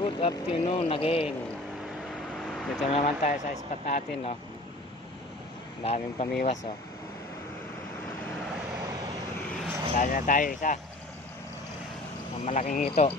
Good afternoon again. Dito naman tayo sa spot natin, no. Daming pamiwas, oh. Dali na tayo isa. Ang malaking hito.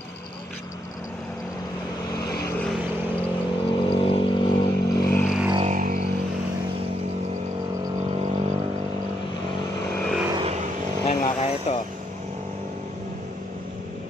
Ayan mga ka-ito.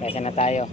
Kaysa na tayo.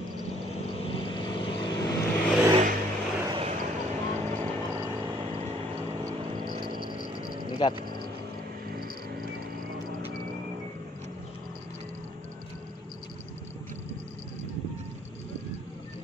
Bigat.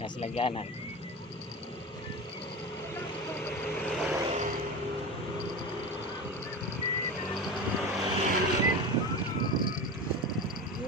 Yan sila gyanan.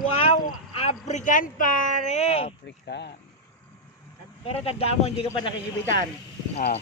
Wow! African pare! Africa. Pero tandaan mo, hindi ka pa nakikibitan. Ah.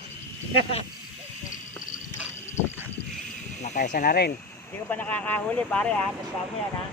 Nakaisa na rin. Hindi ka pa nakakahuli pare ha. Tandaan mo yan ha.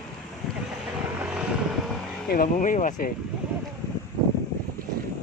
Iba bumiwas eh.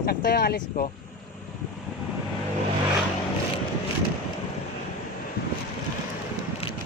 Sakto yung alis ko.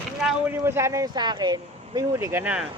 Kung nahuli mo sana yung sa akin, may huli ka na.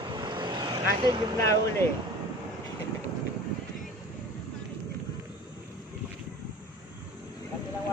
Kasi yung nahuli.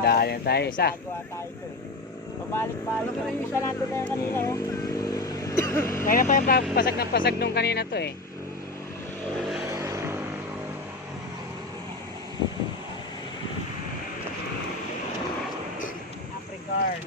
Dahil tayo isa. Gagawa tayo ito eh. Pabalik-balik. Isa natin na yung kanina oh. Kaya pa yung pasag na pasag nung kanina to eh. African.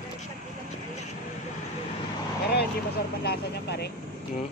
Pero hindi masarap ang lasa niya pare. Hmm.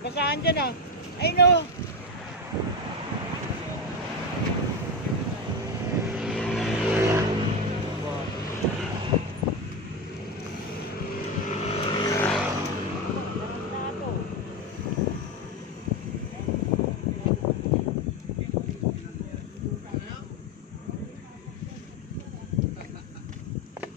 Iba saan dyan ah? Ay no!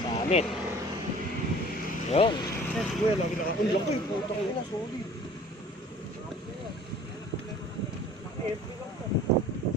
Samit. Yun. Kuya, lagi na. Ang laki, puta ko na, sorry.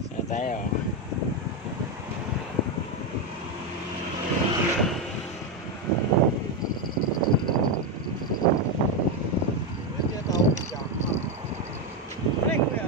Sana tayo. Ano tinatawag siya? Ay, kuya.